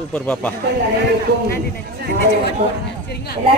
Super பாப்பா.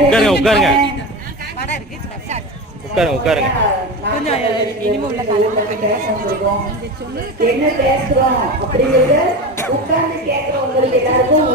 உட்காருங்க உட்காருங்க உட்காருங்க உட்காருங்க. என்ன பேசுறோம் அப்படிங்கிறது உட்கார்ந்து கேட்கிறவங்களுக்கு எல்லாருக்கும்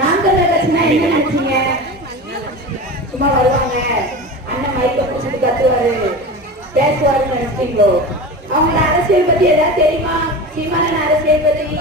நாங்கள் பிரச்சனை என்ன நினைச்சீங்க? சும்மா வருவாங்க, அண்ணன் மைக்க பிடிச்சிட்டு கத்துவாரு, பேசுவாருன்னு நினைச்சீங்களோ? அவங்க அரசியல் பத்தி ஏதாவது தெரியுமா? சீமான அரசியல் பத்தி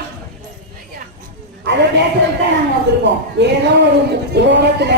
அதை பேசுறதுக்கு தான் நாங்க வந்திருக்கோம். ஏதோ ஒரு உலகத்துல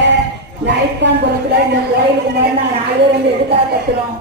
ஞாயிற்கான் குளத்துல இந்த கோயிலுக்கு மேல நாங்க 4 பேர் வந்து எதுக்காக கத்துறோம்?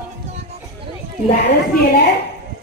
இந்த அரசியலை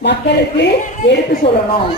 மக்களுக்கு எடுத்து சொல்லணும்.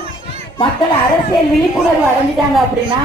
மக்கள் அரசியல் விழிப்புணர்வு அடைஞ்சிட்டாங்க அப்படின்னா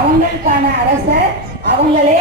அவங்களுக்கான அரசை அவங்களே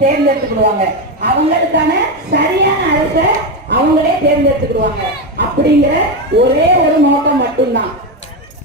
தேர்ந்தெடுத்துக்கிடுவாங்க, அவங்களுக்கான சரியான அரசை அவங்களே தேர்ந்தெடுத்துக்கிடுவாங்க. அப்படிங்கிற ஒரே ஒரு நோக்கம் மட்டும்தான்.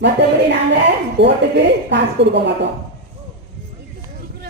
மற்றபடி நாங்க ஓட்டுக்கு காசு கொடுக்க மாட்டோம்.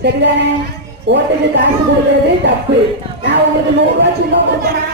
சரிதானே? ஓட்டுக்கு காசு கொடுக்கறது தப்பு. நான் உங்களுக்கு 100 ரூபாய் சும்மா கொடுப்பேனா?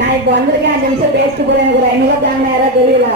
நான் இப்ப வந்திருக்கேன், 5 நிமிஷம் பேசிட்டு போறேன், எனக்கு ஒரு 500 ரூபாய் தாங்க, யாராவது தெரியல,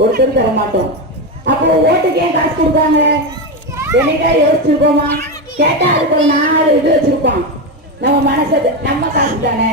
ஒருத்தர் தர மாட்டோம். அப்போ ஓட்டுக்கு ஏன் காசு கொடுத்தாங்க? என்னைக்கா யோசிச்சிருக்கோமா? கேட்டா அதுக்கு 4 இது வச்சிருப்போம். நம்ம மனசு நம்ம காசு தானே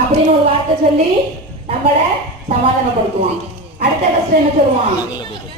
அப்படின்னு ஒரு வார்த்தை சொல்லி நம்மள சமாதானப்படுத்துவான். அடுத்த கஷ்டம் என்ன சொல்லுவான்?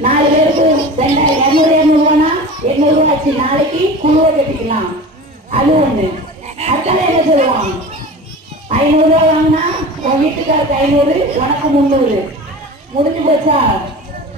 4 பேருக்கு 200 ரூபானா 800 ரூபாய் ஆச்சு, நாளைக்கு குழுவை கட்டிக்கலாம், அது ஒண்ணு. அடுத்த என்ன சொல்லுவான்? 500 ரூபாய் வாங்கினா உன் வீட்டுக்காருக்கு 500, உனக்கு 300, முடிஞ்சு போச்சா?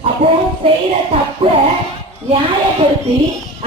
அப்போ செய்யற தப்ப நியாயப்படுத்தி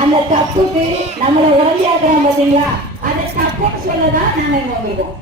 அந்த தப்புக்கு நம்மளை உறுதியாக்குறோம் பாத்தீங்களா? அந்த தப்புன்னு சொல்லதான் நாங்க இங்க வந்திருக்கோம்.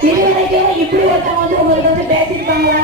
திருவனைக்கும் இப்படி ஒருத்தவங்க வந்து உங்களுக்கு வந்து பேசிருப்பாங்களா?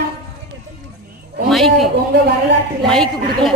உங்க வரலாற்றுல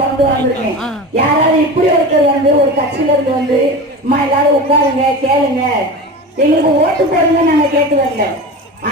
கொண்டு வந்திருக்கேன். யாராவது இப்படி ஒருத்தர் வந்து ஒரு கட்சியில இருந்து வந்து அம்மா எல்லாரும் உட்காருங்க கேளுங்க, எங்களுக்கு ஓட்டு போடுங்க நாங்க கேட்டு வரல,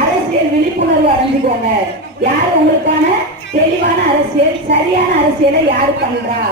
அரசியல் விழிப்புணர்வு அடைஞ்சுக்கோங்க, யாரு உங்களுக்கான தெளிவான அரசியல் சரியான அரசியலை யாரு பண்றா,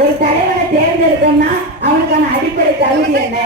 ஒரு தலைவனை தேர்ந்தெடுக்கணும்னா அவனுக்கான அடிப்படை தகுதி என்ன,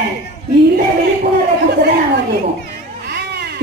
இந்த விழிப்புணர்வை கொடுக்கதான் நாங்க வந்திருக்கோம்.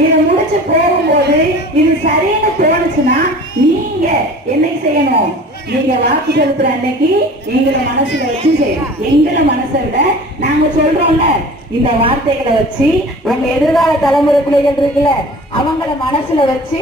இதை முடிச்சு போகும்போது இது சரின்னு தோணுச்சுன்னா நீங்க என்ன செய்யணும்? நீங்க வாக்கு செலுத்துற அன்னைக்கு எங்களை மனசுல வச்சு செய்யணும். எங்களை மனசை விட நாங்க சொல்றோம்ல இந்த வார்த்தைகளை வச்சு உங்க எதிர்கால தலைமுறை பிள்ளைகள் இருக்குல்ல அவங்கள மனசுல வச்சு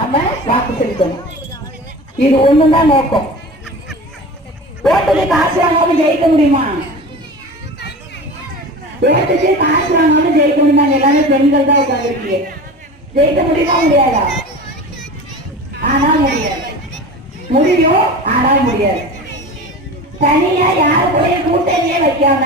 நம்ம வாக்கு செலுத்தணும். இது ஒண்ணுதான் நோக்கம். ஓட்டுக்கு காசு வாங்காம ஜெயிக்க முடியுமா? ஓட்டுக்கு காசு வாங்காம ஜெயிக்க முடியுமா? எல்லாமே பெண்கள் தான் உட்காந்துருக்கீங்க. ஜெயிக்க முடியுமா முடியாதா? ஆனா முடியாது. முடியும், ஆனா முடியாது. தனியா யாரு கூட கூட்டணியே வைக்காம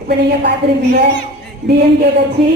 இப்ப நீங்க பாத்துருப்பீங்க, டிஎம்கே கட்சி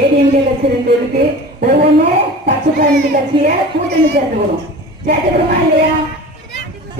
ஏடிஎம்கே கட்சி 2 இருக்கு. ஒவ்வொன்றும் 10-15 கட்சிய கூட்டணி சேர்த்துக்கணும். சேர்த்துக்கணுமா இல்லையா?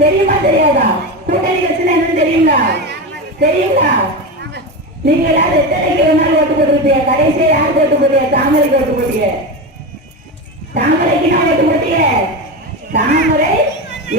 தெரியுமா தெரியாதா? கூட்டணி கட்சினா என்னன்னு தெரியுங்களா? தெரியுங்களா? நீங்க எல்லாரும் எத்தனைக்கு வேணாலும் ஓட்டு போட்டுருப்பீங்க. கடைசியா யாருக்கு ஓட்டு போட்டீங்க? தாமரைக்கு ஓட்டு போட்டீங்க. தாமரைக்கு நான் ஓட்டு போட்டீங்க. தாமரை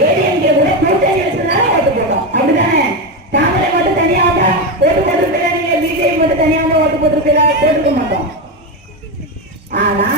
ஏடிஎம்கே கூட கூட்டணி வச்சதுனால ஓட்டு போட்டோம். அப்படித்தானே? தாமரை மட்டும் தனியா ஓட்டு போட்டுருப்பீங்க. நீங்க பிஜேபி மட்டும் தனியா ஓட்டு போட்டுருப்பீங்களா? போட்டுக்க மாட்டோம். ஆனா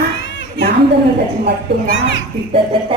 நாம் தமிழர் கட்சி மட்டும்தான் கிட்டத்தட்ட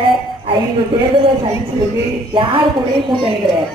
5 தேர்தலை சந்திச்சிருக்கு. யாரு கூடயும் கூட்டணி கிடையாது.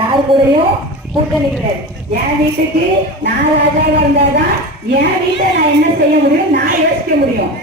யாரு கூடயும் கூட்டணி கிடையாது. என் வீட்டுக்கு நான் ராஜாவா இருந்தாதான் என் வீட்டை நான் என்ன செய்ய முடியும்? நான் யோசிக்க முடியும்.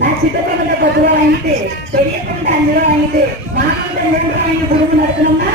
நான் சித்தப்பா 10 ரூபா வாங்கிட்டு பெரியப்பா 5 ரூபா வாங்கிட்டு மாமன்ட்ட 3 ரூபா வாங்கி குடும்பம் நடத்தணும்னா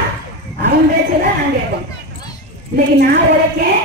அவன் பேச்சதான் நான் கேட்பேன். இன்னைக்கு நான் உழைக்கேன்,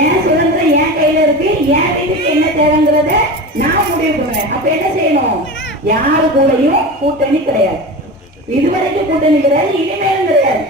என் சுதந்திரம் என் கையில இருக்கு, என் வீட்டுக்கு என்ன தேவைங்கிறத நான் முடிவு பண்ணுவேன். அப்ப என்ன செய்யணும்? யாரு கூடயும் கூட்டணி கிடையாது. இதுவரைக்கும் கூட்டணி கிடையாது, இனிமேலும் கிடையாது.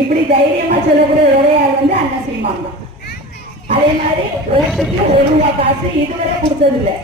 இப்படி தைரியமா சொல்லக்கூடிய ஒரே ஆள் வந்து அண்ணன் சீமான் தான். அதே மாதிரி ஓட்டுக்கு 1 ரூபாய் காசு இதுவரை கொடுத்தது இல்லை.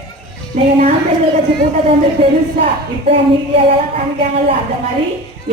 நீங்க நாம் தமிழர் கட்சி கூட்டத்தை வந்து பெருசா இப்போ மீடியால காமிக்காங்கல்ல, அந்த மாதிரி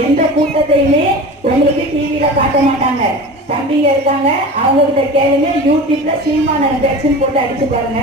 எந்த கூட்டத்தையுமே உங்களுக்கு டிவில காட்ட மாட்டாங்க. தம்பிங்க இருக்காங்க, அவங்க கிட்ட கேளுங்க. யூடியூப்ல சீமான் பேச்சுன்னு போட்டு அடிச்சு பாருங்க.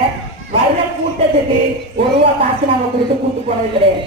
வர்ற கூட்டத்துக்கு 1 ரூபாய் காசு நாங்க கொடுத்து கூட்டு போனது கிடையாது.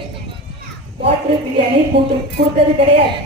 கோட்டர் பிரியாணி கூட்டு கொடுத்தது கிடையாது.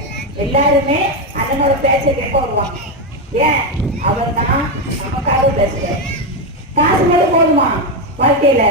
எல்லாருமே அதனோட பேச்சை கேட்க வருவாங்க. ஏன்? அவர் தான் நமக்காக பேசுறாரு. காசு மட்டும் போதுமா வாழ்க்கையில?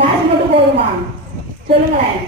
காசு மட்டும் போதுமா? சொல்லுங்களேன்.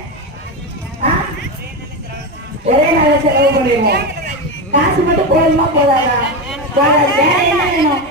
ஒரே நாள் செலவு பண்ணிடுவோம். காசு மட்டும் போதுமா போதாதா? போதாது. வேற என்ன வேணும்?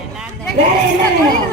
வேற என்ன வேணும்?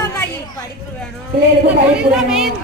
பிள்ளைகளுக்கு படிப்பு வேணும்,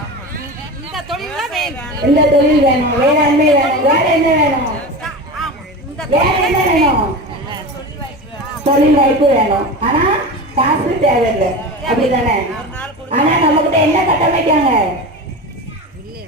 இந்த தொழில் வேணும், வேளாண்மை வேணும், வேற என்ன வேணும்? வேற என்ன வேணும்? தொழில் வாய்ப்பு வேணும். ஆனா காசு தேவையில்லை, அப்படிதானே? ஆனா நம்ம கிட்ட என்ன கட்டமைக்காங்க?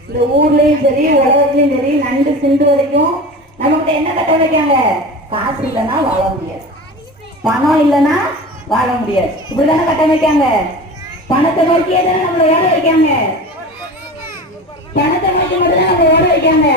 இந்த ஊர்லயும் சரி உலகத்திலயும் சரி நண்டு சிந்து வரைக்கும் நம்ம கிட்ட என்ன கட்டமைக்காங்க? காசு இல்லைன்னா வாழ முடியாது, பணம் இல்லைன்னா வாழ முடியாது, இப்படிதானே கட்டமைக்காங்க. பணத்தை நோக்கியே தானே நம்மளை ஓட வைக்காங்க. பணத்தை நோக்கி மட்டும்தான் நம்மளை ஓட வைக்காங்க.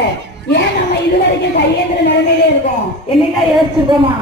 ஏன் நம்ம இது வரைக்கும் கையேந்திர நிலைமையிலே இருக்கோம்? என்னைக்கா யோசிச்சிருக்கோமா?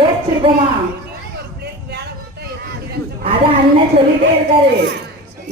யோசிச்சிருக்கோமா? அதான் அண்ணன் சொல்லிட்டே இருக்காரு.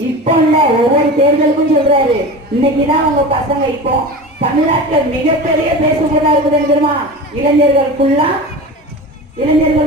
இப்போ இல்ல, ஒவ்வொரு தேர்தலுக்கும் சொல்றாரு. இன்னைக்குதான் உங்க பசங்க இப்போ தமிழ்நாட்டுல மிகப்பெரிய பேசுறதா இருக்குது தெரியுமா? இளைஞர்கள்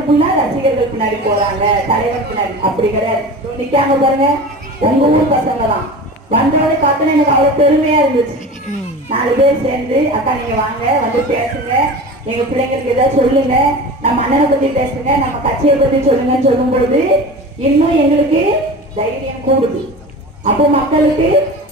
ஃபுல்லா ரசிகர்கள் பின்னாடி போறாங்க, தலைவர் பின்னாடி. அப்படி கிடையாது. நிக்காம பாருங்க, உங்க ஊர் பசங்க தான் வந்தவரை பார்த்தோன்னா எனக்கு அவ்வளவு பெருமையா இருந்துச்சு. 4 பேர் சேர்ந்து அக்கா நீங்க வாங்க வந்து பேசுங்க, எங்க பிள்ளைங்களுக்கு ஏதாவது சொல்லுங்க, நம்ம அண்ணனை பத்தி பேசுங்க, நம்ம கட்சியை பத்தி சொல்லுங்கன்னு சொல்லும் பொழுது இன்னும் எங்களுக்கு தைரியம் கூடுது. அப்போ மக்களுக்கு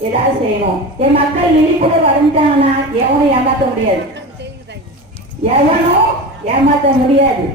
ஏதாவது செய்யணும். என் மக்கள் விழிப்புணர்வு அடைஞ்சாங்கன்னா எவனும் ஏமாற்ற முடியாது, எவனும் ஏமாற்ற முடியாது.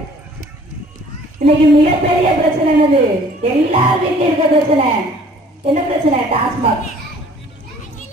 இன்னைக்கு மிகப்பெரிய பிரச்சனை என்னது? எல்லார் வீட்லயும் இருக்க பிரச்சனை என்ன பிரச்சனை?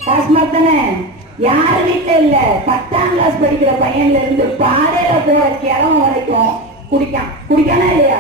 டாஸ்மாக் தானே. யாரு வீட்டுல இல்ல, 10ஆம் கிளாஸ் படிக்கிற பையன்ல இருந்து பாதையில போற கிழமை வரைக்கும் குடிக்கானா இல்லையா?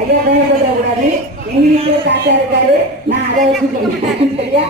ஐயா பயப்படக்கூடாது, எங்க வீட்டுல தாத்தா இருக்காரு, நான் அதை வச்சு சொல்லிட்டேன், சரியா?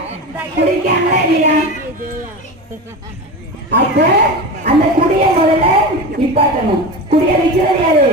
குடிக்காங்களா இல்லையா? அப்ப அந்த குடிய முதல்ல நிப்பாட்டணும். குடிய விற்கிறது யாரு?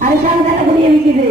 அரசாங்கம் தானே குடிய விற்குது.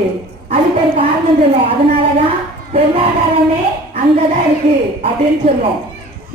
அதுக்கு ஒரு காரணம் சொல்லும். அதனாலதான் பொருளாதாரமே அங்கதான் இருக்கு அப்படின்னு சொல்லும்.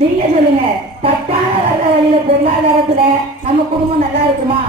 நீங்க சொல்லுங்க, தப்பான வர்ற வழியில பொருளாதாரத்துல நம்ம குடும்பம் நல்லா இருக்குமா?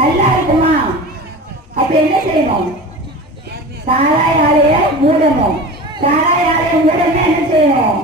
நல்லா இருக்குமா? அப்ப என்ன செய்யணும்? சாராய ஆலைய மூடணும். சாராய ஆலைய மூடணும்னா என்ன செய்யணும்?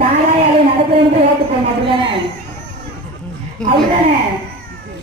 சாராய ஆலை நடத்துறதுக்கு ஓட்டு போட மாட்டேதானே? அப்படிதானே?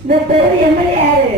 இந்த தொகுதி எம்எல்ஏ யாரு?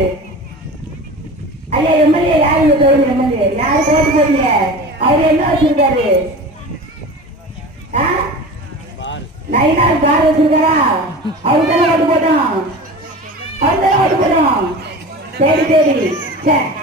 ஐயா எம்எல்ஏ யாரு? இந்த தொகுதி எம்எல்ஏ யாருக்கு ஓட்டு போடுங்க? அவரு என்ன வச்சிருக்காரு? நைனார் பார் வச்சிருக்காரா? அவரு தானே ஓட்டு போட்டோம், அவரு தானே ஓட்டு போட்டோம். சரி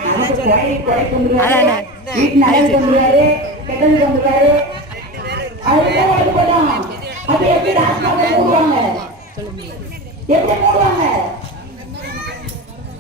நமக்கு குறை கொண்டுருவாரு, வீட்டு நல்லது கொண்டுருவாரு, கெட்டது கொண்டுருவாரு, அவருதான் ஓட்டு போட்டோம். அப்ப எப்படி டாஸ்மாக மூடுவாங்க? எப்படி மூடுவாங்க?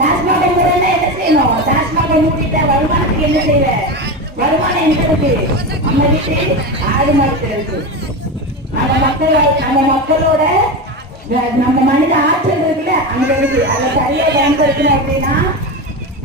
டாஸ்மாக மூடனா என்ன செய்யணும்? டாஸ்மாக மூடிட்டா வருமானத்துக்கு என்ன செய்வ? வருமானம் எங்க இருக்கு? நம்ம வீட்டு ஆடு மாடு இருக்கு. நம்ம மக்களோட நம்ம மனித ஆற்றல் இருக்குல்ல, அங்க இருக்கு. அதை சரியா பயன்படுத்தணும் அப்படின்னா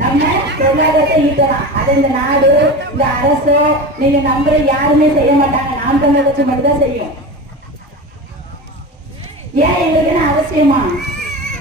நம்ம பொருளாதாரத்தை ஈட்டலாம். அதை இந்த நாடு, இந்த அரசோ நீங்க நம்புற யாருமே செய்ய மாட்டாங்க. நாம் தமிழர் கட்சி மட்டும்தான் செய்யும். ஏன் எங்களுக்கு என்ன அவசியமா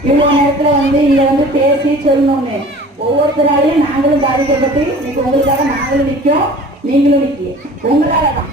இவ்வளவு நேரத்துல இங்க பேசி சொல்லணும்னு? ஒவ்வொருத்தராலையும் நாங்களும் பாதிக்கப்பட்டு இன்னைக்கு உங்களுக்காக நாங்களும் நிற்கும், நீங்களும் நிக்க உங்களாலதான்.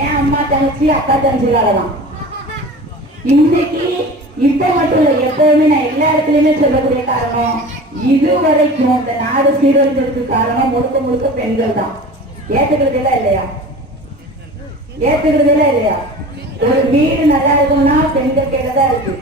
ஏன் அம்மா தங்கச்சி அக்கா தங்கச்சிகளாலதான். இன்னைக்கு இப்ப மட்டும் இல்ல, எப்பவுமே நான் எல்லா இடத்துலயுமே சொல்லக்கூடிய காரணம், இதுவரைக்கும் இந்த நாடு சீரழிஞ்சதுக்கு காரணம் முழுக்க பெண்கள் தான். ஏத்துக்கிறதுல இல்லையா? ஒரு வீடு நல்லா இருக்கும்னா பெண்கள் கையில தான் இருக்கு.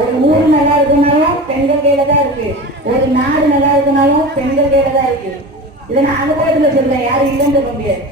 ஒரு ஊர் நல்லா இருக்குனாலும் பெண்கள் கையில தான் இருக்கு. ஒரு நாடு நல்லா இருக்குனாலும் பெண்கள் கையில தான் இருக்கு. இதை நான் அனுபவத்துல சொல்றேன், யாரும் இல்லைன்னு சொல்ல முடியாது.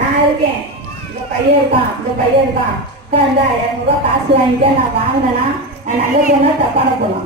நான் இருக்கேன், இந்த பையன் இருக்கான், 200 ரூபாய் காசு வாங்கிக்க, நான் வாங்கினேன்னா நான் நல்ல பொண்ணா தப்பான பொண்ணா?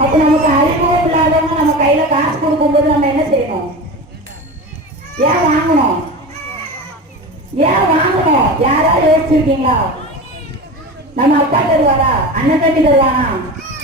அப்ப நமக்கு அறிமுகம் இல்லாதவங்க நம்ம கையில காசு கொடுக்கும்போது நம்ம என்ன செய்யணும்? ஏன் வாங்கணும்? யாராவது யோசிச்சிருக்கீங்களா? நம்ம அப்பா தருவாரா? அண்ணன் தம்பி தருவானா?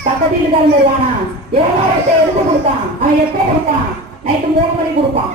பக்கத்து வீட்டுக்காரன் தருவானா? எவ்வளோ எடுத்து கொடுத்தான்? அவன் எப்ப கொடுத்தான்? நைட்டு 3 மணி கொடுப்பான்.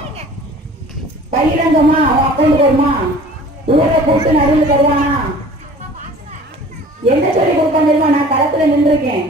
பையிலங்கம்மா அவன் அக்கௌண்ட் வருமா? ஊரை போட்டு நடுவில் தருவானா? என்ன சொல்லி கொடுப்பான் தெரியுமா? நான் களத்துல நின்றுருக்கேன்.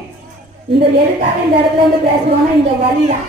இந்த எதுக்காக இந்த இடத்துல பேசுவானா? இந்த வழியா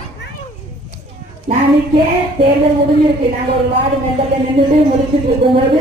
நான் நிக்கேன், தேர்தல் முடிஞ்சிருக்கு. நாங்க ஒரு வார்டு மெம்பர்ல நின்றுட்டு முடிச்சுட்டு இருக்கும்போது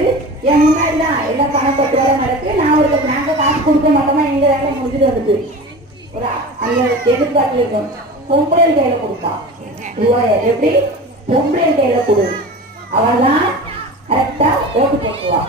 என் முன்னாடிதான் எல்லாம் பணப்பட்டு வர நடக்கு. நான் ஒரு நாங்க காசு கொடுக்க மாட்டோமா, எங்க வேலை முடிஞ்சுட்டு வந்துட்டு ஒரு அந்த எதிர்பார்ப்பு இருக்கும். பொம்பளை கையில கொடுத்தா ரூபாய எப்படி பொம்பளை கையில கொடு, அவதான் கரெக்டா ஓட்டு போட்டுவா.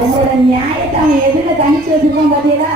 உங்களோட நியாயத்தை அவன் எதுல கணிச்சு வச்சிருக்கான் பாத்தீங்களா?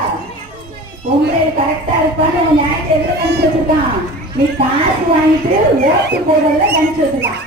பொம்பளை கரெக்டா இருப்பான்னு அவன் நியாயத்தை எதுல கணிச்சு வச்சிருக்கான்? நீ காசு வாங்கிட்டு ஓட்டு போடுறதுல கணிச்சு வச்சிருக்கான்.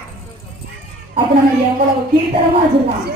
அப்ப நம்ம எவ்வளவு கீழ்த்தரமா வச்சிருக்கான்.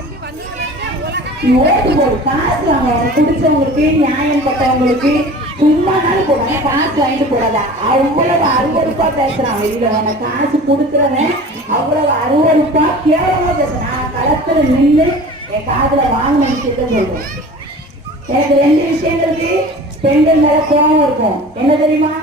நீ ஓட்டு போடு, காசு வாங்க, குடிச்சவங்களுக்கு நியாயம் பட்டவங்களுக்கு சும்மா நாள் போடாத, காசு வாங்கிட்டு போடாதா. அவ்வளவு அருவருப்பா பேசுறான் வெளியில. அவன காசு கொடுக்குறவன் அவ்வளவு அருவருப்பா கேவலமா பேசுறான். களத்துல நின்று என் காதுல வாங்கின விஷயத்த சொல்றேன். எனக்கு 2 விஷயங்களுக்கு பெண்கள் மேல கோபம் இருக்கும். என்ன தெரியுமா?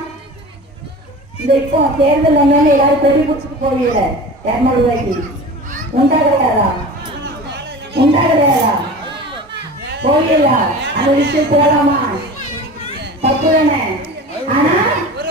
இந்த இப்போ தேர்தல் வந்தாலும் எல்லாரும் கொடி பிடிச்சிட்டு போவீங்க 200 ரூபாய்க்கு. உண்டா கிடையாதா? உண்டா கிடையாதா? போவீங்களா? அந்த விஷயம் போகலாமா? தப்பு தானே? ஆனா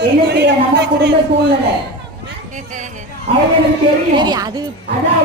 என்ன செய்ய, நம்ம குடும்ப சூழ்நிலை அவங்களுக்கு தெரியும். அதான்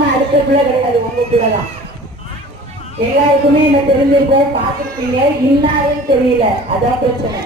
நான் அடுத்த பிள்ளை கிடையாது, உங்க பிள்ளைதான். எல்லாருக்குமே என்ன தெரிஞ்சிருக்கோம், பார்த்துருப்பீங்க. இன்னாரும் தெரியல, அதான் பிரச்சனை.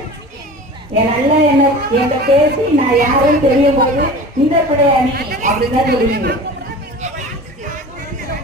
என் நல்ல என்ன பேசி நான் யாரும் தெரியும் போது இந்த பிள்ளையா நீ அப்படிதான் சொல்லுவீங்க.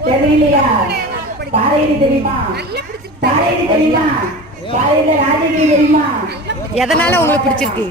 தெரியலையா? பாறையடி தெரியுமா? பாறையடி தெரியுமா? பாறையில ராஜகிரி தெரியுமா? எதனால உங்களுக்கு பிடிச்சிருக்கு?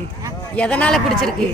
எதனால பிடிச்சிருக்கு?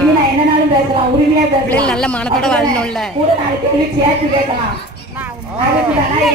இனி நான் என்னனாலும் பேசலாம், உரிமையா பேசலாம். நல்ல மனத்தோட வாழணும்ல. கூட நாளைக்கு சேர்த்து கேட்கலாம்.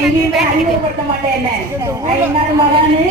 எங்கேயுமே அறிமுகப்படுத்த மாட்டேன். என்ன மகானு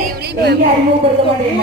எங்க அறிமுகப்படுத்த மாட்டேன்.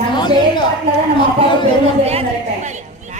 நம்ம செயல்பாட்டுலதான் நம்ம அப்பாவுக்கு பெருமை செய்யணும்னு நினைப்பேன்.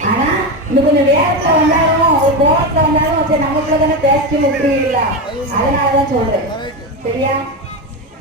ஆனா இன்னும் கொஞ்சம் வேகத்துல வந்தாலும் ஒரு கோபத்துல வந்தாலும் சரி நமக்குள்ள தானே பேசி விட்டுருவீங்களா? அதனாலதான் சொல்றேன். சரியா?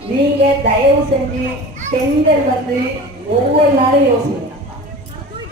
நீங்க தயவு செஞ்சு பெண்கள் வந்து ஒவ்வொரு நாளும் யோசிங்க.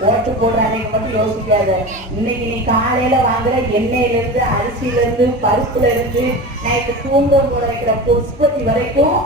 ஓட்டு போடுற அன்னைக்கு மட்டும் யோசிக்காத. இன்னைக்கு நீ காலையில வாங்குற எண்ணெயில இருந்து, அரிசியில இருந்து, பருப்புல இருந்து, நைட்டு தூங்க போட வைக்கிற புஷ்பத்தி வரைக்கும்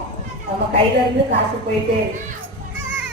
நம்ம கையில இருந்து காசு போயிட்டே இருக்கு.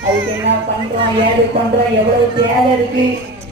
அதுக்கு என்ன பண்றோம், ஏது பண்றோம், எவ்வளவு தேவை இருக்கு,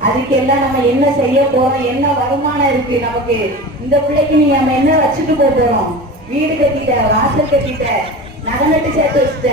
அதுக்கெல்லாம் நம்ம என்ன செய்ய போறோம், என்ன வருமானம் இருக்கு நமக்கு. இந்த பிள்ளைக்கு நீ நம்ம என்ன வச்சுட்டு போறோம்? வீடு கட்டிட்ட, வாசல் கட்டிட்ட, நகை நட்டு சேர்த்து வச்சுட்ட,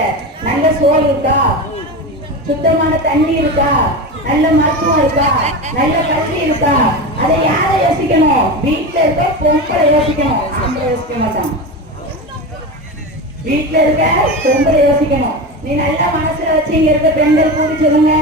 நல்ல சோறு இருக்கா, சுத்தமான தண்ணி இருக்கா, நல்ல மருத்துவம் இருக்கா, நல்ல கல்வி இருக்கா? அதை யாரை யோசிக்கணும்? வீட்டுல இருக்க பொம்பளை யோசிக்கணும், ஆம்பளை யோசிக்க மாட்டான். வீட்டுல இருக்க பொம்பளை யோசிக்கணும். நீ நல்ல மனசுல வச்சு இங்க இருக்க பெண்கள் கூடி சொல்லுங்க,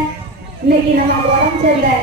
இன்னைக்கு நம்ம உடம்பு சரியில்லை,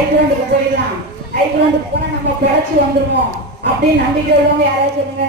ஐக்ரௌண்டுக்கு போயிடலாம், ஐக்ரௌண்டுக்கு போனா நம்ம பிழைச்சு வந்துருவோம் அப்படின்னு நம்பிக்கை உள்ளவங்க யாராவது சொல்லுங்க.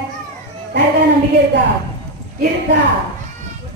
யாருக்கா நம்பிக்கை இருக்கா? இருக்கா?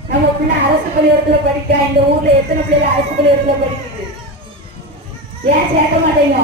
நம்ம பிள்ளை அரசு பள்ளிக்கூடத்துல படிக்கா. இந்த ஊர்ல எத்தனை பிள்ளைகள் அரசு பள்ளிக்கூடத்துல படிக்குது? ஏன் சேர்க்க மாட்டேங்க?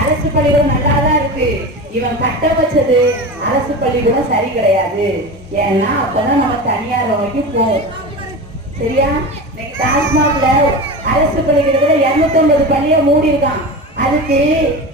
அரசு பள்ளிக்கூடம் நல்லாதான் இருக்கு. இவன் கட்ட வச்சது அரசு பள்ளிக்கூடம் சரி கிடையாது. ஏன்னா அப்பதான் நம்ம தனியார் வரைக்கும் போவோம். சரியா? இன்னைக்கு டாஸ்மாக்ல அரசு பள்ளிக்கூடத்துல 250 பள்ளியை மூடி இருக்கான். அதுக்கு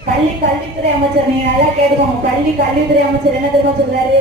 பள்ளி கல்வித்துறை அமைச்சர், நீங்க நல்லா கேட்டுக்கோங்க, பள்ளி கல்வித்துறை அமைச்சர் என்ன தெரியுமா சொல்றாரு?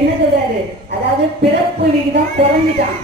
என்ன சொல்றாரு? அதாவது பிறப்பு விகிதம் குறைஞ்சிட்டான்.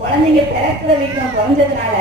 குழந்தைங்க பிறக்கிற விகிதம் குறைஞ்சதுனால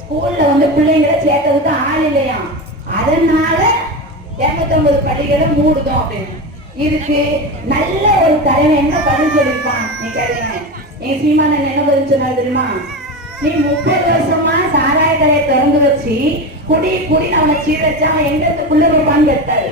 ஸ்கூல்ல வந்து பிள்ளைங்களை சேர்க்கறதுக்கு ஆள் இல்லையா, அதனால 250 பள்ளிகளை மூடுதோம் அப்படின்னு. இதுக்கு நல்ல ஒரு தலைவன் என்ன பதில் சொல்லியிருப்பான்? நீ கேளுங்க. எங்க சீமானன் என்ன பதில் சொன்னாரு தெரியுமா? நீ 30 வருஷமா சாராய கடையை திறந்து வச்சு குடி குடி அவனை சீரச்சு அவன் எங்கத்துக்குள்ள இருப்பான்னு கேட்டாரு.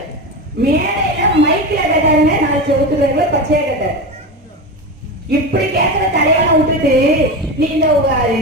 மேடையில மைக்கில கேட்டாருங்க, நாலு செவத்துக்குள்ள பச்சையா கேட்டாரு. இப்படி கேட்கிற தலைவனை விட்டுட்டு நீ இந்த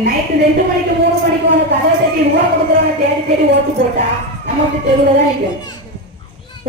நைட்டு 2 மணிக்கு 3 மணிக்கு உனக்கு கதை தட்டி ரூபா கொடுக்குறவனை தேடி தேடி ஓட்டு போட்டா நமக்கு தெருவுலதான் நிற்கும்.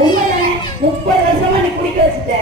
உண்மைதானே? 30 வருஷமா நீ குடிக்க வச்சுட்ட,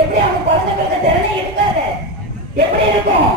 எப்படி அவங்க குழந்தை பிறந்த திறனை இருக்காத? எப்படி இருக்கும்?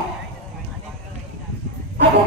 அப்போ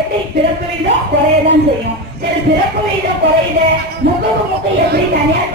எப்படி பிறப்பு வீதம் குறையதான் செய்யும். சரி, பிறப்பு வீதம் குறையுத, முகவு முக எப்படி தனியார்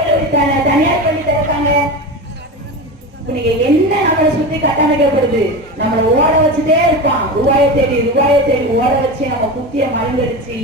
பள்ளி திறக்காங்க? நீங்க என்ன நம்மளை சுத்தி கட்டமைக்கப்படுது? நம்மளை ஓட வச்சுட்டே இருப்பான். ரூபாயை தேடி ஓட வச்சு நம்ம குத்திய மருங்கடிச்சு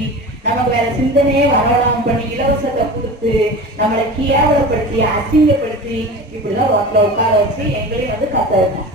நமக்கு வேற சிந்தனையே வரலாம் பண்ணி இலவசத்தை கொடுத்து நம்மளை கேவலப்படுத்தி அசிங்கப்படுத்தி இப்படிதான் ரோட்ல உட்கார வச்சு எங்களையும் வந்து கத்த இருக்கும்.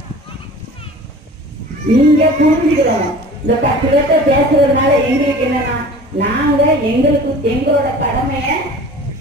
நீங்க புரிஞ்சுக்கணும். இந்த 10 பேர்த்த பேசுறதுனால எங்களுக்கு என்னன்னா, நாங்க எங்களோட கடமைய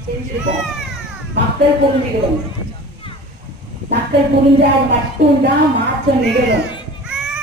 செஞ்சிருக்கோம். மக்கள் புரிஞ்சுக்கணும். மக்கள் புரிஞ்சால் மட்டும்தான் மாற்றம் நிகழும்.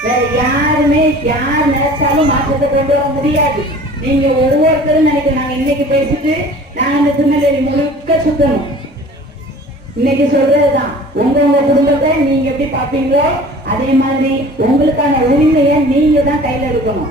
வேற யாருமே யார் நினைச்சாலும் மாற்றத்தை கொண்டு வர முடியாது. நீங்க ஒவ்வொருத்தரும் நினைக்கிறோம் நாங்க இன்னைக்கு பேசிட்டு நாங்க அந்த திருநெல்வேலி முழுக்க சுத்தணும். இன்னைக்கு சொல்றதுதான் உங்க குடும்பத்தை நீங்க எப்படி பாப்பீங்களோ அதே மாதிரி உங்களுக்கான உரிமையை நீங்க தான் கையில எடுக்கணும்.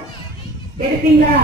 எடுப்பீங்களா?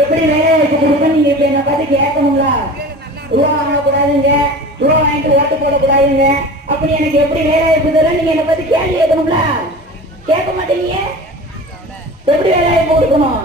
எப்படி வேலை வாய்ப்பு கொடுக்க நீங்க இப்ப என்ன பார்த்து கேட்கணுங்களா? ரூபா வாங்கக்கூடாதுங்க, ரூபா வாங்கிட்டு ஓட்டு போடக்கூடாதுங்க, அப்படி எனக்கு எப்படி வேலை வாய்ப்பு தர நீங்க என்ன பார்த்து கேள்வி கேட்கணுங்களா? கேட்க மாட்டீங்க. எப்படி வேலை வாய்ப்பு கொடுக்கணும்?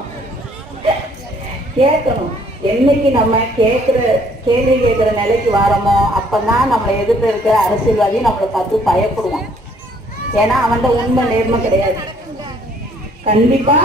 கேட்கணும். என்னைக்கு நம்ம கேள்வி கேட்கிற நிலைக்கு வரோமோ அப்பதான் நம்மளை எதிர்த்து இருக்கிற அரசியல்வாதி நம்மளை பார்த்து பயப்படுவான். ஏன்னா அவன் உண்மை நேர்மை கிடையாது. கண்டிப்பா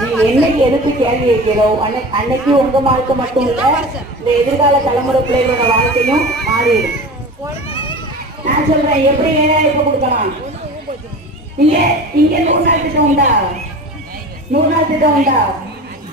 நீ என்னைக்கு எதுக்கு கேள்வி கேட்கிறோம் அன்னைக்கு உங்க வாழ்க்கை மட்டும் இல்ல, இந்த எதிர்கால தலைமுறை பிள்ளைகளோட வாழ்க்கையும் மாறிடும். நான் சொல்றேன் எப்படி வேலை வாய்ப்பு கொடுக்கலாம். இங்க 100 நாள் திட்டம் உண்டா? 100 நாள் திட்டம் உண்டா?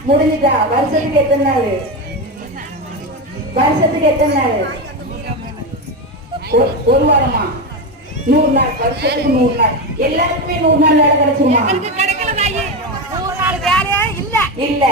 முடிஞ்சுட்டா? வருஷத்துக்கு எத்தனை நாள்? வருஷத்துக்கு எத்தனை நாள்? ஒரு வாரமா? 100 நாள். வருஷத்துக்கு 100 நாள். எல்லாருக்குமே 100 நாள் வேலை கிடைச்சுமா? இல்ல.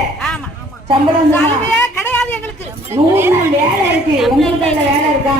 சம்பளம் கிடையாது. எங்களுக்கு 100 நாள் வேலை இருக்கு. உங்களுக்கு அதுல வேலை இருக்கா?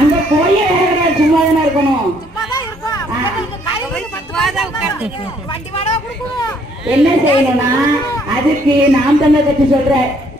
அங்க போய் வேலை சும்மா தானே இருக்கணும். என்ன செய்யணும்னா அதுக்கு நாம் தமிழர் கட்சி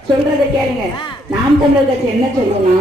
சொல்றதை கேளுங்க. நாம் தமிழர் கட்சி என்ன சொல்லணும்னா,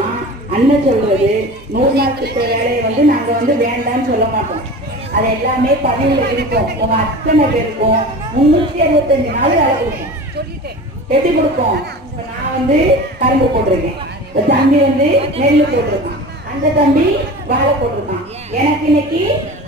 அண்ணன் சொல்றது 100 நாள் திட்ட வேலையை நாங்க வேண்டாம்னு சொல்ல மாட்டோம். அது எல்லாமே பதிவுல இருக்கும். உங்க அத்தனை பேருக்கும் 365 நாள் வேலை கொடுப்போம். எப்படி கொடுப்போம்? இப்ப நான் கரும்பு போட்டிருக்கேன், தம்பி நெல்லு போட்டிருக்கான், அந்த தம்பி வாழை போட்டிருக்கான். எனக்கு இன்னைக்கு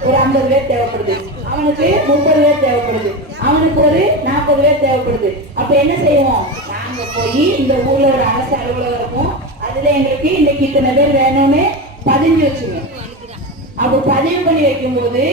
ஒரு 50 பேர் தேவைப்படுது, அவனுக்கு 30 பேர் தேவைப்படுது, அவனுக்கு ஒரு 40 பேர் தேவைப்படுது. அப்ப என்ன செய்வோம்? நாங்க போய் இந்த ஊர்ல ஒரு அரசு அலுவலகம் இருக்கும், அதுல எங்களுக்கு இன்னைக்கு இத்தனை பேர் வேணும்னு பதிஞ்சு வச்சுக்கோங்க. அப்ப பதிவு பண்ணி வைக்கும் போது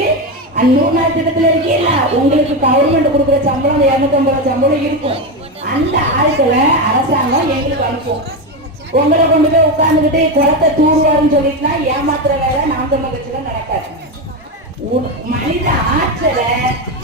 100 நாள் திட்டத்துல இருக்கீங்கள, உங்களுக்கு கவர்மெண்ட் கொடுக்குற சம்பளம் 250 ரூபாய் சம்பளம் இருக்கும். அந்த ஆட்களை அரசாங்கம் எங்களுக்கு அனுப்பும். உங்களை கொண்டு போய் உட்கார்ந்துகிட்டு குளத்தை தூர்வாருன்னு சொல்லிட்டுனா ஏமாத்துற வேலை நாம் தமிழர் கட்சியில நடக்காது. மனித ஆற்றலை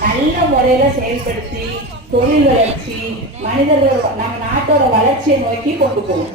நல்ல முறையில செயல்படுத்தி தொழில் வளர்ச்சி மனிதர்கள் நம்ம நாட்டோட வளர்ச்சியை நோக்கி கொண்டு போகும்.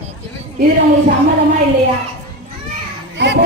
இதுல உங்களுக்கு சம்மதமா இல்லையா? அப்போ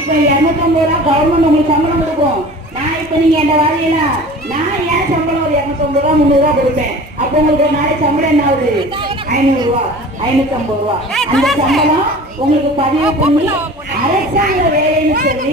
இப்ப 250 ரூபாய் கவர்மெண்ட் உங்களுக்கு சம்பளம் கொடுக்கும். நான் இப்ப நீங்க என்ன வாரியலா, நான் ஏன் சம்பளம் ஒரு 250 ரூபாய் 300 ரூபாய் கொடுப்பேன். அப்ப உங்களுக்கு ஒரு நாளைக்கு சம்பளம் என்ன ஆகுது? 500 ரூபாய் 550 ரூபாய். அந்த சம்பளம் உங்களுக்கு பதிவு பண்ணி அரசாங்க வேலைன்னு சொல்லி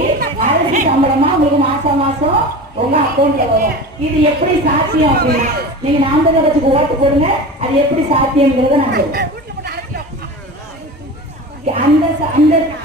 அரசு சம்பளமா உங்களுக்கு மாசம் மாசம் உங்க அக்கௌண்ட்ல வரும். இது எப்படி சாத்தியம் அப்படின்னா, நீங்க நாம் தமிழர் கட்சிக்கு ஓட்டு போடுங்க, அது எப்படி சாத்தியம்ங்கிறத நான் சொல்றேன்.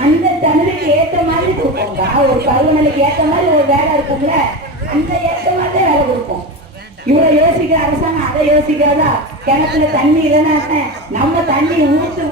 அந்த தமிழுக்கு ஏற்ற மாதிரி கொடுப்போம். ஒரு பருவநிலைக்கு ஏற்ற மாதிரி ஒரு வேலை இருக்கும்ல, அந்த ஏற்ற மாதிரி வேலை கொடுப்போம். இவ்வளவு யோசிக்கிற அரசாங்கம் அதை யோசிக்கிறதா? கிணத்துல தண்ணி இல்லைன்னா நம்ம தண்ணி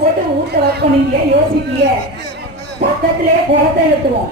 போட்டு ஊட்ட வைப்போம். நீங்க யோசிக்கீங்க. பக்கத்திலேயே குளத்தை எடுத்துவோம்.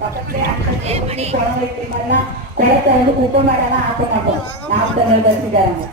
பக்கத்திலேயே குளம் வைக்கிற மாதிரிலாம் குளத்தை குப்பை மேடெல்லாம் ஆக்க மாட்டோம் நாம் தமிழர் கட்சிக்காரங்க.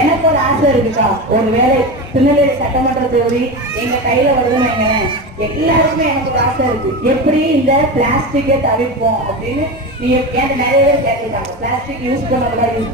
எனக்கு ஒரு ஆசை இருக்குக்கா, ஒரு வேலை திருநெல்வேலி சட்டமன்ற தொகுதி எங்க கையில வருதுன்னு வைங்களேன், எல்லாருக்குமே எனக்கு ஒரு ஆசை இருக்கு. எப்படி இந்த பிளாஸ்டிக்கை தவிர்ப்போம் அப்படின்னு நீங்க நிறைய பேர் கேட்டிருக்காங்க. பிளாஸ்டிக் யூஸ் பண்ணக்கூடாது.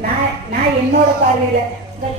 நான் என்னோட பார்வையில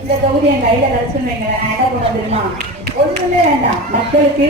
இந்த தொகுதி என் கையில கிடைச்சுன்னு வைங்களேன், நான் என்ன பண்ண தெரியுமா? ஒண்ணுமே வேண்டாம், மக்களுக்கு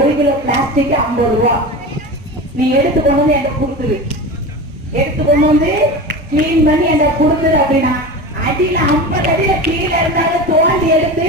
1 கிலோ பிளாஸ்டிக் 50 ரூபா நீ எடுத்து கொண்டு வந்து என்கிட்ட கொடுத்துரு. எடுத்து கொண்டு வந்து கிளீன் பண்ணி என்கிட்ட கொடுத்துரு. அப்படின்னா அடியில 50 அடியில கீழே இருந்தாலும் தோண்டி எடுத்து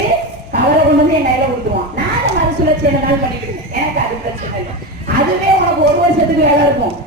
கவரை கொண்டு வந்து என் கையில கொடுத்துருவான். நானும் மறுசுழற்சி என்ன நாள் பண்ணிக்கிட்டேன். எனக்கு அது பிரச்சனை இல்லை. அதுவே உனக்கு 1 வருஷத்துக்கு வேலை இருக்கும்.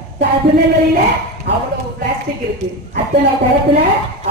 திருநெல்வேலியில அவ்வளவு பிளாஸ்டிக் இருக்கு, அத்தனை குளத்துல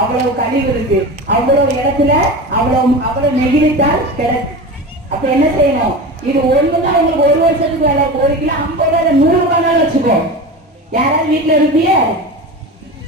அவ்வளவு கழிவு இருக்கு, அவ்வளவு இடத்துல அவ்வளவு நெகிழித்தால் கிடக்கு. அப்ப என்ன செய்யணும்? இது ஒண்ணுதான் உங்களுக்கு 1 வருஷத்துக்கு வேலை. 1 கிலோ 50 ரூபாய் 100 ரூபாய் வச்சுக்கோ. யாராவது வீட்டுல இருப்பிய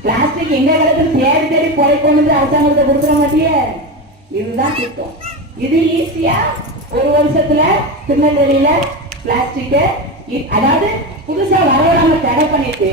பிளாஸ்டிக் எங்க கிடக்குன்னு தேடி கொலை கொண்டு அரசாங்கத்தை கொடுத்துட மாட்டிய. இதுதான் திட்டம். இது ஈஸியா 1 வருஷத்துல திருநெல்வேலியில பிளாஸ்டிக், அதாவது புதுசா வரவழாம தடை பண்ணிட்டு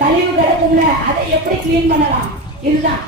கழிவு கிடக்கும்ல, அதை எப்படி கிளீன் பண்ணலாம், இதுதான்.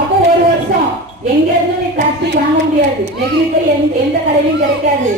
அப்போ ஒரு வருஷம் எங்க இருந்து நீ பிளாஸ்டிக் வாங்க முடியாது, நெகிழி பை எந்த கடையிலும் கிடைக்காது.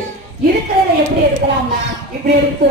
இருக்கிறத எப்படி எடுக்கலாம்னா இப்படி எடுத்து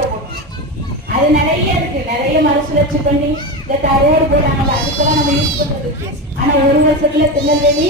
அது நிறைய இருக்கு, நிறைய மறுசுழற்சி பண்ணி இந்த ரோடு போடுறாங்க, அதுக்கெல்லாம் நம்ம யூஸ் பண்றது இருக்கு. ஆனா ஒரு வருஷத்துல திருநெல்வேலி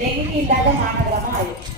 நெகிழி இல்லாத மாநகரமா ஆயிடுச்சு,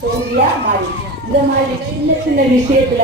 தோல்வியா மாறி. இந்த மாதிரி சின்ன சின்ன விஷயத்துல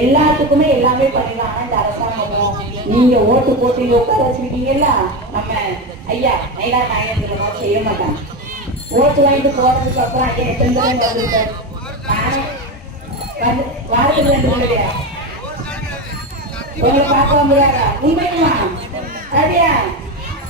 எல்லாத்துக்குமே எல்லாமே பண்ணிடலாம். ஆனா இந்த அரசாங்கம் நீங்க ஓட்டு போட்டு உட்கார வச்சிருக்கீங்கல்ல, நம்ம ஐயா நைலா நாயகர்கள் மாதிரி செய்ய மாட்டாங்க. ஓட்டு வாங்கிட்டு போறதுக்கு அப்புறம் ஐயா எத்தனை தடவை வந்துருக்காரு, வாரத்துக்கு 2 தடவையா உங்களை பார்க்க முடியாதா? உண்மைக்குமா சரியா?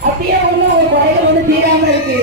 அப்படியே ஒண்ணும் உங்க குறைகள் ஒண்ணு தீராம இருக்கு.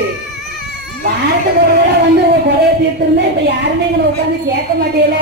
வாரத்துக்கு ஒரு தடவை வந்து உங்க குறைய தீர்த்திருந்தா இப்ப யாருமே இங்க உட்காந்து கேட்க மாட்டேல,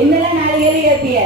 என்னெல்லாம் 4 கேள்வி கேட்பிய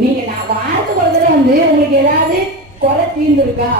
நீங்க. நான் வாரத்துக்கு ஒரு தடவை வந்து உங்களுக்கு ஏதாவது குறை தீர்ந்துருக்கா,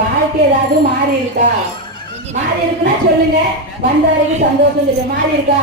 வாழ்க்கை ஏதாவது மாறி இருக்கா? மாறி இருக்குன்னா சொல்லுங்க, வந்த வரைக்கும் சந்தோஷம் இல்லை. மாறி இருக்கா?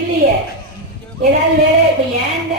இல்லையே. ஏதாவது வேலை இப்ப ஏன்ட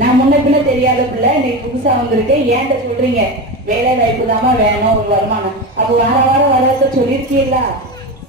நான் முன்ன பின்ன தெரியாத பிள்ளை இன்னைக்கு புதுசா வந்திருக்கேன், ஏன்ட சொல்றீங்க வேலை வாய்ப்பு தாமா வேணும், ஒரு வருமானம். அப்ப வார வாரம் வர சொல்லிருக்கீங்களா?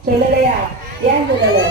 சொல்லலையா? ஏன் சொல்லல?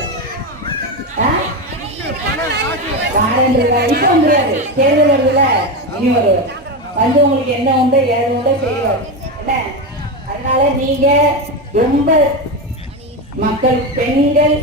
இப்ப வந்துருவாரு, தேர்தல் வருதுல, இனி வருவார். வந்து உங்களுக்கு என்ன உண்டோ ஏது உண்டோ செய்வார் என்ன. அதனால நீங்க ரொம்ப மக்கள் பெண்கள்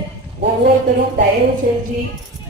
ஒவ்வொருத்தரும் தயவு செஞ்சு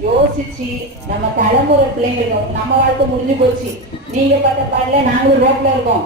யோசிச்சு, நம்ம தலைமுறை பிள்ளைங்களுக்கும் நம்ம வாழ்க்கை முடிஞ்சு போச்சு. நீங்க பார்த்த பாடல நாங்களும் ரோட்ல இருக்கோம்,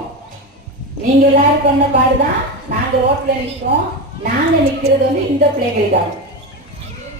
நீங்க எல்லாரும் பண்ண பாடுதான் நாங்க ரோட்ல நிற்கிறோம். நாங்க நிக்கிறது வந்து இந்த பிள்ளைங்களுக்காக.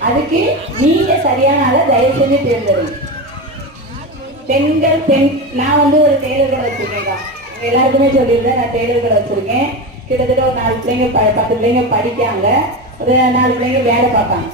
அதுக்கு நீங்க சரியான ஆளை தயவு செஞ்சு தேர்ந்தெடுங்க. பெண்கள் நான் வந்து ஒரு டெய்லர் கடை வச்சிருக்கேன், எல்லாருக்குமே சொல்லியிருந்தேன். நான் டெய்லர் கடை வச்சிருக்கேன். கிட்டத்தட்ட ஒரு 4 பிள்ளைங்க 10 பிள்ளைங்க படிக்காங்க, ஒரு 4 பிள்ளைங்க வேலை பார்ப்பாங்க.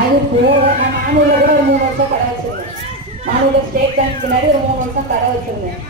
அது போக நான் மானூர்ல கூட ஒரு 3 வருஷம் கடை வச்சிருந்தேன். மானூர்ல ஸ்டேட் பேங்க் பின்னாடி ஒரு 3 வருஷம் கடை வச்சிருந்தேன்.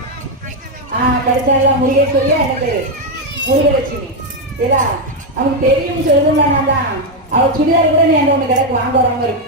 படிச்சாலாம் முருகேஸ்வரி, எனக்கு முருகலட்சுமி இல்லா அவனுக்கு தெரியும் சொல்லுங்க. நான் தான் அவ சுடிதார் கூட நீ அந்த ஒண்ணு கடைக்கு வாங்க வராம இருக்கு.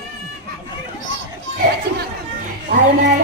அதனால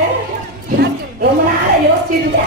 ரொம்ப நாளா யோசிச்சுட்டு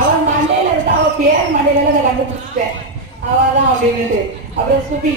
அவன் மண்டையில இருக்கு, அவ பேர் மண்டையில நான் கண்டுபிடிச்சிட்டேன், அவதான் அப்படின்னுட்டு. அப்புறம் சுபி,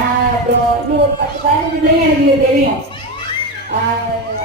அப்புறம் இன்னும் ஒரு 10-15 பிள்ளைங்க எனக்கு இங்க தெரியும்.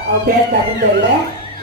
அவ பேர் தகுந்தல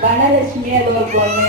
வனலட்சுமி, அது ஒரு பொண்ணு,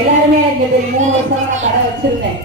எல்லாருமே எனக்கு தெரியும். 3 வருஷமா நான் கடை வச்சிருந்தேன்.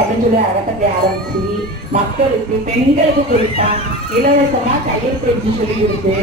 அப்படின்னு சொல்லி அகத்தத்தை ஆரம்பிச்சு மக்களுக்கு பெண்களுக்கு கொடுத்தா இலவசமா தையல் பயிற்சி சொல்லி கொடுத்து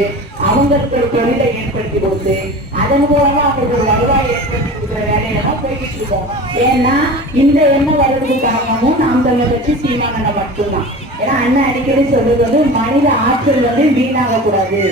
அவங்களுக்கு ஒரு தொழிலை ஏற்படுத்தி கொடுத்து அதன் மூலமா அவங்களுக்கு வருவாய் ஏற்படுத்தி கொடுக்குற வேலையெல்லாம் போய்கிட்டு இருக்கோம். ஏன்னா இந்த எண்ணம் வர்றதுக்கு காரணமும் நாம் தமிழர் கட்சி சீமானனை மட்டும்தான். ஏன்னா அண்ணன் அடிக்கடி சொல்றது வந்து மனித ஆற்றல் வந்து வீணாக கூடாது,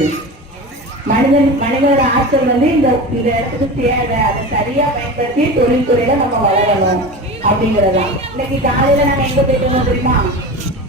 மனிதனோட ஆற்றல் வந்து இந்த இடத்துக்கு தேவை, அதை சரியா பயன்படுத்தி தொழில்துறையில நம்ம வளரணும் அப்படிங்கறதான். இன்னைக்கு காலையில நாங்க எங்க போயிட்டு தெரியுமா,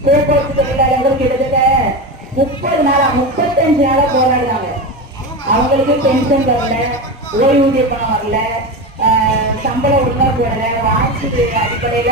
போக்குவரத்து தொழிலாளர்கள் கிட்டத்தட்ட 30 நாளா 35 நாளா போராடுறாங்க. அவங்களுக்கு பென்ஷன் வரல, ஓய்வூதிய பணம் வரல, சம்பளம் ஒழுங்கா போடல, வாட்சி அடிப்படையில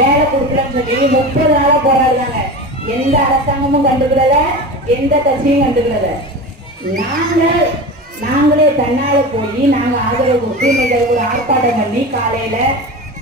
வேலை கொடுக்கலன்னு சொல்லி 30 நாளா போராடுறாங்க. எந்த அரசாங்கமும் கண்டுக்கிறத, எந்த கட்சியும் கண்டுக்கிறத. நாங்களே தன்னால போய் நாங்க ஆதரவு கொடுத்து இன்னைக்கு ஒரு ஆர்ப்பாட்டம் பண்ணி காலையில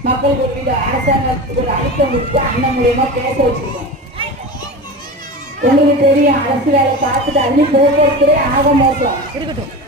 மக்களுக்கு ஒரு அரசாங்கத்துக்கு ஒரு அழுத்தம் கொடுத்து அண்ணன் மூலியமா பேச வச்சிருக்கோம். உங்களுக்கு தெரியும், அரசு வேலை பார்த்துட்டு அதுலயும் போக்குவரத்துலே ஆக மோசம்.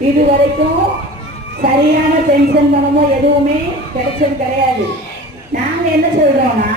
இது வரைக்கும் சரியான பென்ஷன் பணமோ எதுவுமே கிடைச்சது கிடையாது. நாங்க என்ன சொல்றோம்னா,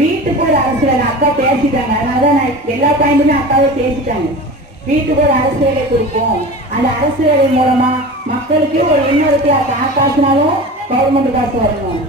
வீட்டுக்கு ஒரு அரசு வேலை, அக்கா பேசிட்டாங்க, அதனாலதான் நான் எல்லா பாயிண்ட்டுமே அக்காவே பேசிட்டாங்க. வீட்டுக்கு ஒரு அரசு வேலை கொடுப்போம், அந்த அரசு வேலை மூலமா மக்களுக்கு ஒரு இன்னொரு காசுனாலும் கவர்மெண்ட் காசு வரணும்.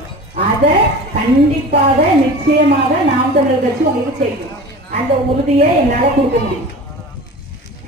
அதை கண்டிப்பாக நிச்சயமாக நாம் தமிழர் கட்சி உங்களுக்கு செய்யும். அந்த உறுதியை என்னால கொடுக்க முடியும்.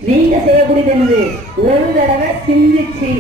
நீங்க செய்யக்கூடியது என்னது, ஒரு தடவை சிந்திச்சு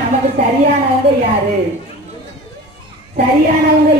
நமக்கு சரியானவங்க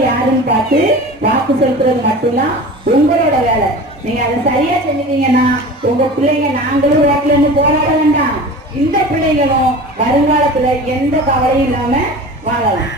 யாருன்னு பார்த்து வாக்கு செலுத்துறது மட்டும்தான் உங்களோட வேலை. நீங்க அதை சரியா செஞ்சீங்கன்னா உங்க பிள்ளைங்க, நாங்களும் ரோட்ல இருந்து போராட வேண்டாம், இந்த பிள்ளைங்களும் வருங்காலத்துல எந்த கவலையும் இல்லாம வாழலாம்.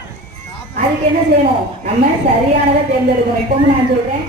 அதுக்கு என்ன செய்யணும், நம்ம சரியானதை தேர்ந்தெடுக்கணும். இப்பவும் நான் சொல்றேன்,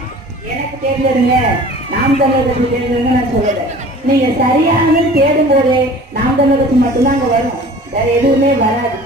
எனக்கு தேர்ந்தெடுங்க, நாம் தமிழர் கட்சி தேர்ந்தெடுங்க நான் சொல்லல. நீங்க சரியானது தேடும் போதே நாம் தமிழர் கட்சி மட்டும்தான் அங்க வரும், வேற எதுவுமே வராது.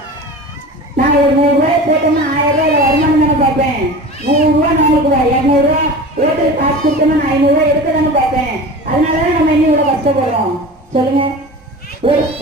நான் ஒரு 100 ரூபாய் போட்டோம்னா 1000 ரூபாய் வருமானம் தானே பார்ப்பேன். 100 ரூபாய் நம்மளுக்கு 200 ரூபாய் ஓட்டு காசு கொடுத்தோம்னா நான் 500 ரூபாய் எடுக்கலாம்னு பார்ப்பேன். அதனாலதான் நம்ம என்ன இவ்வளவு கஷ்டப்படுறோம் சொல்லுங்க.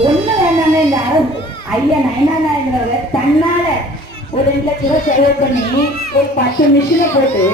ஒண்ணு வேண்டாங்க, இந்த அரசு ஐயா நயனாங்கிறவர் தன்னால ஒரு 2 லட்சம் ரூபாய் செலவு பண்ணி ஒரு 10 மிஷினை போட்டு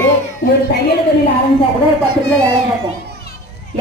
ஒரு தையல் தொழில் ஆரம்பிச்சா கூட ஒரு 10 ரூபாய் வேலை பார்ப்போம்.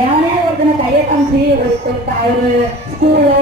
எவனே ஒருத்தனை கையை காமிச்சு ஒரு ஸ்கூலோ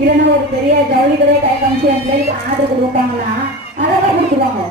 இல்லைன்னா ஒரு பெரிய ஜவுளி கடையை கையை காமிச்சு என் பிள்ளைக்கு ஆர்டர் கொடுப்பாங்கன்னா அதெல்லாம் கொடுத்துருவாங்க.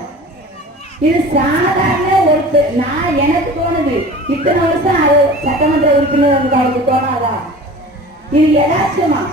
இது சாதாரண ஒரு நான் எனக்கு தோணுது இத்தனை வருஷம் அது சட்டமன்ற உறுப்பினர் அவருக்கு தோணாதா? இது எதாச்சுமா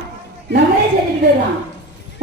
நம்மளே செஞ்சுட்டு போயிடலாம்.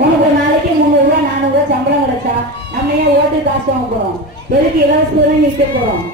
உனக்கு ஒரு நாளைக்கு 300 ரூபாய் 400 ரூபாய் சம்பளம் கிடைச்சா நம்ம ஏன் ஓட்டு காசு வாங்க போறோம்? எதுக்கு இலவசம் நிற்க போறோம்?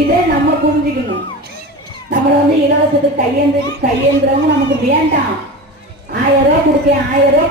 இதை நம்ம புரிஞ்சுக்கணும். நம்மள இலவசத்துக்கு கையேந்திரமும் நமக்கு வேண்டாம். 1000 ரூபாய்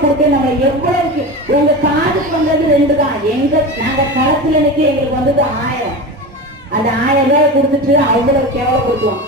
கொடுக்க நம்ம எவ்வளவுக்கு உங்க காதுக்கு வந்தது 2 தான். நாங்க களத்துல நிக்க எங்களுக்கு வந்தது 1000. அந்த 1000 ரூபாய் கொடுத்துட்டு அவ்வளவு கேவலப்படுத்துவோம்,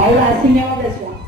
அவ்வளவு அசிங்கமா பேசுவோம்.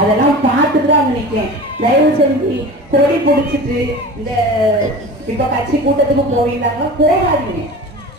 அதெல்லாம் பார்த்துட்டு தான் வந்து நிக்கேன். தயவு செஞ்சு கொடி பிடிச்சிட்டு இந்த இப்ப கட்சி கூட்டத்துக்கு போயிருந்தாங்கன்னா போகாதீங்க.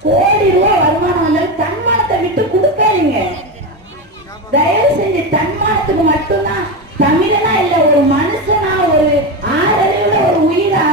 கோடி ரூபாய் வருமானம் வந்தாலும் தன்மானத்தை விட்டு கொடுக்காதீங்க. தயவு செஞ்சு தன்மானத்துக்கு மட்டும்தான். தமிழனா இல்ல, ஒரு மனுஷனா, ஒரு ஆறறிவுல ஒரு உயிரா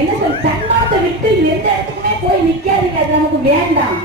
என்ன சொல்ல, தன்மானத்தை விட்டு எந்த இடத்துக்குமே போய் நிக்காதீங்க. அது நமக்கு வேண்டாம்.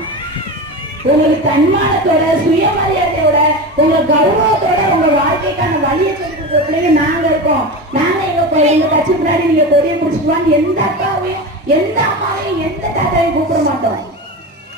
உங்களுக்கு தன்மானத்தோட சுயமரியாதையோட உங்க கௌரவத்தோட உங்க வாழ்க்கைக்கான வழியை சொல்லிட்டு பிள்ளைங்க நாங்க இருக்கோம். நாங்க எங்க கட்சி முன்னாடி நீங்க கொடியை பிடிச்சிக்குவாங்க எந்த அக்காவையும் எந்த அம்மாவையும் எந்த தாத்தாவையும் கூப்பிட மாட்டோம்.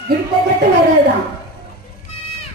விருப்பப்பட்டு வர்றதுதான்.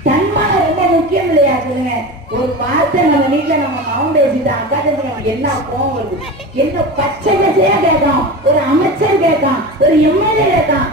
தன்மானம் ரொம்ப முக்கியம் இல்லையா சொல்லுங்க. ஒரு வார்த்தை நம்ம வீட்டுல நம்ம மகன் பேசிட்டு அக்கா தம்பி என்ன கோவம் வருது, என்ன பச்சை பச்சையா கேட்கான், ஒரு அமைச்சர் கேட்கான், ஒரு எம்எல்ஏ கேட்கான்.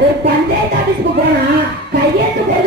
ஒரு பஞ்சாயத்து ஆபீஸ்க்கு போனா கையெழுத்து போட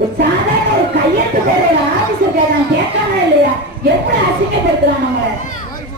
ஒரு சாதாரண ஒரு கையெழுத்து போட ஒரு ஆபீஸர் கேட்கானா இல்லையா? எப்படி அசிங்கப்படுத்துறான் நம்மள?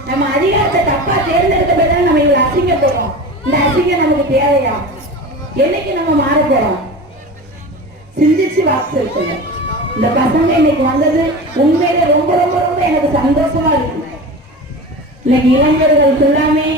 நம்ம அதிகாரத்தை தப்பா தேர்ந்தெடுத்த பிறகு நம்ம இவ்வளவு அசிங்கப்படுறோம். இந்த அசிங்கம் நமக்கு தேவையா? என்னைக்கு நம்ம மாற போறோம்? சிந்திச்சு வாக்கு இருக்குங்க. இந்த பசங்க இன்னைக்கு வந்தது உண்மையில ரொம்ப ரொம்ப ரொம்ப எனக்கு சந்தோஷமா இருக்கு. இன்னைக்கு இளைஞர்கள் எல்லாமே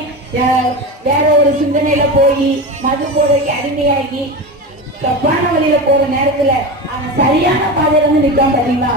வேற ஒரு சிந்தனையில போய் மது போதைக்கு அடிமையாகி தப்பான வழியில போற நேரத்துல ஆனா சரியான பாதையில வந்து நிக்காம பாத்தீங்களா?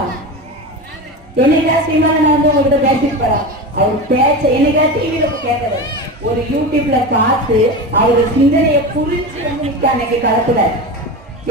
என்னைக்கா சீமானன் வந்து உங்ககிட்ட பேசிட்டு போறா, அவர் பேச்ச என்னைக்கா டிவியில கேட்கறது, ஒரு யூடியூப்ல பார்த்து அவரு சிந்தனையை புரிஞ்சு வந்து நிக்கா இன்னைக்கு களத்துல.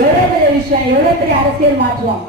எவ்வளவு பெரிய விஷயம், எவ்வளவு பெரிய அரசியல் மாற்றம்.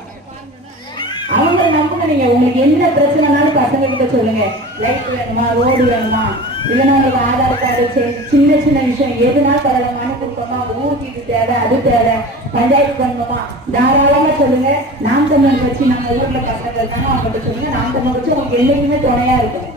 அவங்க நம்புங்க. நீங்க உங்களுக்கு என்ன பிரச்சனைனாலும் பசங்க கிட்ட சொல்லுங்க. லைட் வேணுமா, ரோடு வேணுமா, இல்லைன்னா உங்களுக்கு ஆதார் கார்டு, சின்ன சின்ன விஷயம் எதுனாலும் பரவாயில்ல, மனு கொடுக்கணுமா, ஊருக்கு இது தேவை, அது தேவை, பஞ்சாயத்து பண்ணணுமா, தாராளமா சொல்லுங்க. நாம் தமிழ் கட்சி நம்ம ஊர்ல பசங்க இருக்காங்க, அவங்ககிட்ட சொல்லுங்க. நாம் தமிழ் கட்சி உங்களுக்கு என்னைக்குமே துணையா இருக்கும்.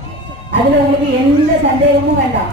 அதுல உங்களுக்கு எந்த சந்தேகமும் வேண்டாம்.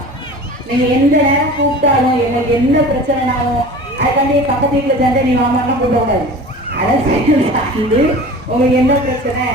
நீங்க எந்த நேரம் கூப்பிட்டாலும் எங்களுக்கு என்ன பிரச்சனைனாலும் அதுக்காண்டி பக்கத்து வீட்டுல சேர்ந்து நீ வாங்கலாம் கூப்பிடக்கூடாது. அரசியல் சார்ந்து உங்களுக்கு என்ன பிரச்சனை,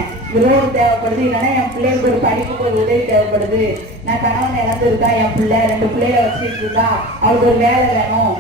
ரோடு தேவைப்படுது, இல்லைன்னா என் பிள்ளைகளுக்கு ஒரு படிப்புக்கு ஒரு உதவி தேவைப்படுது, நான் கணவன் இறந்து இருக்கா, என் பிள்ளை 2 பிள்ளைய வச்சுட்டு இருக்கா, அவருக்கு ஒரு வேலை வேணும்,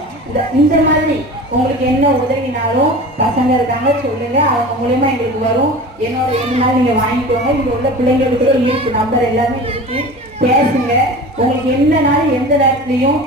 இந்த மாதிரி உங்களுக்கு என்ன உதவினாலும் பசங்க இருக்காங்க சொல்லுங்க. அவங்க மூலியமா எங்களுக்கு வரும். என்னோட எதுனாலும் நீங்க வாங்கிக்கோங்க. இங்க உள்ள பிள்ளைங்களுக்கு இருக்கு, நம்பர் எல்லாமே இருக்கு, பேசுங்க. உங்களுக்கு என்னனாலும் எந்த நேரத்துலயும்,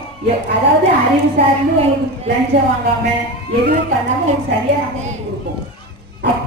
அதாவது அறிவு சார்ந்து உங்களுக்கு லஞ்சம் வாங்காம எதுவும் பண்ணாம உங்களுக்கு சரியா நம்ம கொடுப்போம்.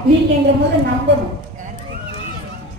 நீங்க எங்க போது நம்பணும்.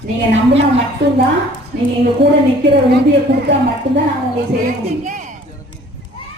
நீங்க நம்பினா மட்டும்தான், நீங்க எங்க கூட நிக்கிற உறுதியை கொடுத்தா மட்டும்தான் நாங்க உங்களுக்கு செய்ய முடியும்.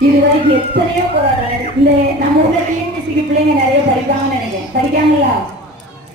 இது வரைக்கும் எத்தனையோ போராட்டம். இந்த நம்ம ஊர்ல டிஎன்பிசிக்கு பிள்ளைங்க நிறைய படிப்பாங்கன்னு நினைக்கிறேன்.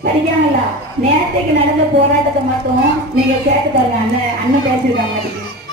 படிக்காங்களா? நேரத்துக்கு நடந்த போராட்டத்தை மட்டும் நீங்க கேட்டு பாருங்க. அண்ணன் பேசிருக்காங்க.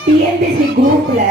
டிஎன்பிசி குரூப்ல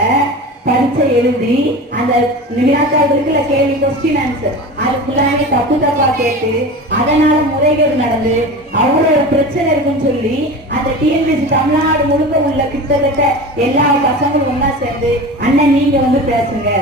பரீட்சை எழுதி அந்த வினாத்தாள் இருக்குல்ல, கேள்வி கொஸ்டின் ஆன்சர், அது ஃபுல்லாவே தப்பா கேட்டு அதனால முறைகேடு நடந்து அவ்வளவு பிரச்சனை இருக்குன்னு சொல்லி அந்த டிஎன்பிசி தமிழ்நாடு முழுக்க உள்ள கிட்டத்தட்ட எல்லா பசங்களும் ஒன்னா சேர்ந்து அண்ணன் நீங்க வந்து பேசுங்க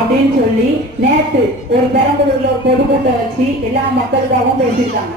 அப்படின்னு சொல்லி நேற்று ஒரு பெரம்பலூர்ல ஒரு பொதுக்கூட்டம் வச்சு எல்லா மக்களுக்காகவும் பேசியிருக்காங்க.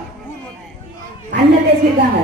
அண்ணன் பேசியிருக்காங்க.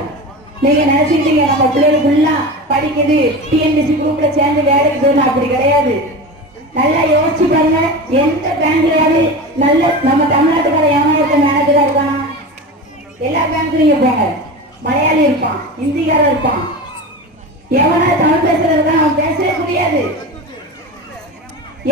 நீங்க நினைச்சுட்டீங்க நம்ம பிள்ளைகள் ஃபுல்லா படிக்குது, டிஎன்பிசி குரூப்ல சேர்ந்து வேலைக்கு போகணும், அப்படி கிடையாது. நல்லா யோசிச்சு பாருங்க. எந்த பேங்க்லயாவது நல்ல நம்ம தமிழ்நாட்டுக்கார எவனாவது மேனேஜரா இருக்கான்? எல்லா பேங்க்லயும் போங்க, மலையாளி இருப்பான், ஹிந்திக்காரன் இருப்பான், எவனா தமிழ் பேசுறதுதான் அவன் பேசவே முடியாது.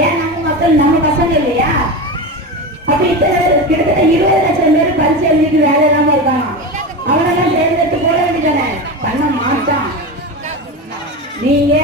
ஏன் நம்ம மக்கள் நம்ம பசங்க இல்லையா? அப்ப கிட்டத்தட்ட 20 லட்சம் பேர் பரிசு எழுதிட்டு வேலை இல்லாம இருக்கான். அவனெல்லாம் தேர்ந்தெடுத்து போட வேண்டியதானே? பண்ண மாட்டான். நீங்க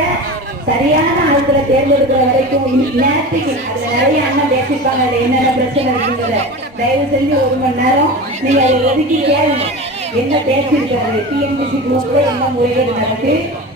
சரியான ஆட்களை தேர்ந்தெடுக்கிற வரைக்கும் நேரத்துக்கு அதுல நிறைய அண்ணன் பேசிருப்பாங்க. அதுல என்னென்ன பிரச்சனை இருக்குங்கிறத தயவு செஞ்சு 1 மணி நேரம் நீங்க அதை ஒதுக்கி கேளுங்க. என்ன பேசியிருக்காரு, டிஎன்பிசி குரூப்ல என்ன முறைகேடு நடக்கு,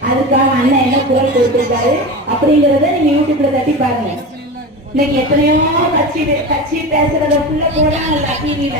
அதுக்காக அண்ணன் என்ன குரல் கொடுத்திருக்காரு அப்படிங்கறத நீங்க யூடியூப்ல தட்டி பாருங்க. இன்னைக்கு எத்தனையோ கட்சி பேசுறத ஃபுல்லா போடாங்கல்ல டிவில.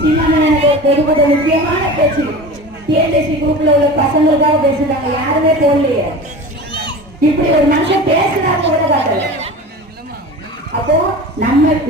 சீமானன் எனக்கு கொடுப்பது முக்கியமான பேச்சு. டிஎன்பிசி குரூப்ல உள்ள பசங்களுக்காக பேசுறாங்க, யாருமே போடலையே. இப்படி ஒரு மனுஷன் பேசுறாங்க கூட காட்டல. அப்போ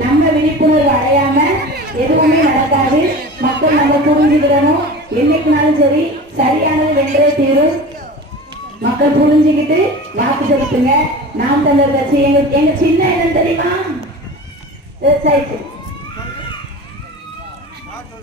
நம்ம விழிப்புணர்வு அடையாம எதுவுமே நடக்காது. மக்கள் நம்ம புரிஞ்சுக்கிடணும். என்னைக்குனாலும் சரி சரியானது வென்றே தீரும். மக்கள் புரிஞ்சுக்கிட்டு வாக்கு செலுத்துங்க. நாம் தமிழர் கட்சி எங்க சின்ன என்னன்னு தெரியுமா?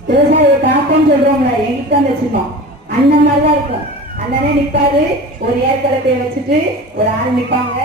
விவசாய காப்பம் சொல்றோம்ல, எங்கிட்ட அந்த சின்னம் அண்ணன் மாதிரிதான் இருக்கும். அண்ணனே நிப்பாரு, ஒரு ஏற்கலப்பைய வச்சுட்டு ஒரு ஆள் நிப்பாங்க.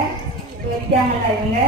வைக்காங்கல்ல இவங்க,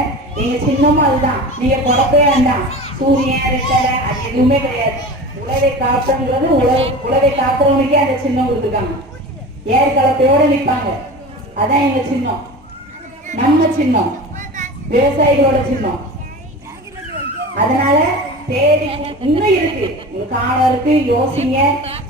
எங்க சின்னமும் அதுதான். நீங்க பொறப்பே வேண்டாம், சூரியன் ரெட்டரை அது எதுவுமே கிடையாது. உழவை காப்புங்கிறது உழவை காக்கிறவனுக்கே அந்த சின்னம் கொடுத்துருக்காங்க. ஏற்கலப்பையோட நிப்பாங்க. அதான் எங்க சின்னம். நம்ம சின்னம் விவசாயிகளோட சின்னம். அதனால தேடி இன்னும் இருக்கு, காலம் இருக்கு. யோசிங்க,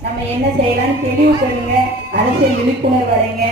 நம்ம என்ன செய்யலாம்னு தெளிவு பண்ணுங்க. அரசியல் விழிப்புணர்வு அடைங்க.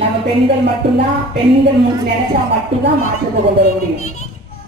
நம்ம பெண்கள் மட்டும்தான், பெண்கள் நினைச்சா மட்டும்தான் மாற்றத்தை கொண்டு வர முடியும்.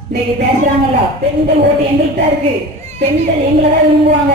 இன்னைக்கு பேசுறாங்கல்ல, பெண்கள் ஓட்டு எங்கள்கிட்ட இருக்கு, பெண்கள் எங்களதான் விரும்புவாங்க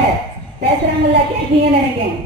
பேசுறாங்கல்ல, கேட்பீங்கன்னு நினைக்கிறேன்.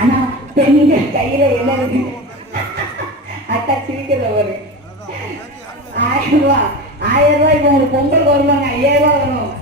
ஆனா பெண்கள் கையில என்ன இருக்கு? அக்கா சிரிக்கிறத ஒரு 1000 ரூபாய் இப்ப உங்களுக்கு பொங்கல் வருவாங்க, 5000 ரூபாய்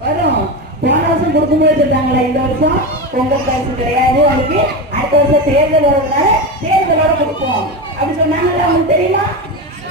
வரும். போன வருஷம் கொடுக்கும்போது வச்சிருக்காங்களா, இந்த வருஷம் பொங்கல் பரிசு கிடையாது அவங்களுக்கு. அடுத்த வருஷம் தேர்தல் வருவதனால தேர்தலோட கொடுப்போம் அப்படி சொன்னாங்கல்ல. உங்களுக்கு தெரியுமா?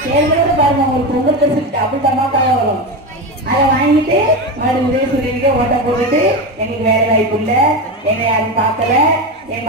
தேர்தலோட பாருங்க, உங்களுக்கு பொங்கல் பரிசு டபுள் டமாக்காக வரும். அதை வாங்கிட்டு மறுபடியும் உதயசூரியனுக்கு ஓட்ட போட்டுட்டு எங்களுக்கு வேலை வாய்ப்பு இல்லை, என்னை யாரும் பார்க்கல, என்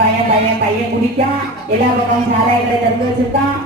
பையன் குடிக்கான், எல்லா பக்கம் சாலைகளை திறந்து வச்சிருக்கான்.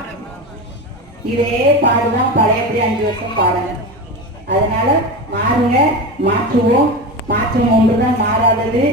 இதே பாடுதான் பழையபடி 5 வருஷம் பாடுங்க. அதனால மாறுங்க, மாற்றுவோம். மாற்றம் ஒன்றுதான் மாறாதது.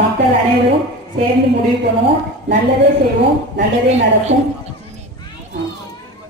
மக்கள் அனைவரும் சேர்ந்து முடிவு பண்ணுவோம். நல்லதே செய்வோம், நல்லதே நடக்கும்.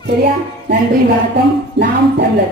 சரியா? நன்றி, வணக்கம். நாம் தமிழர்.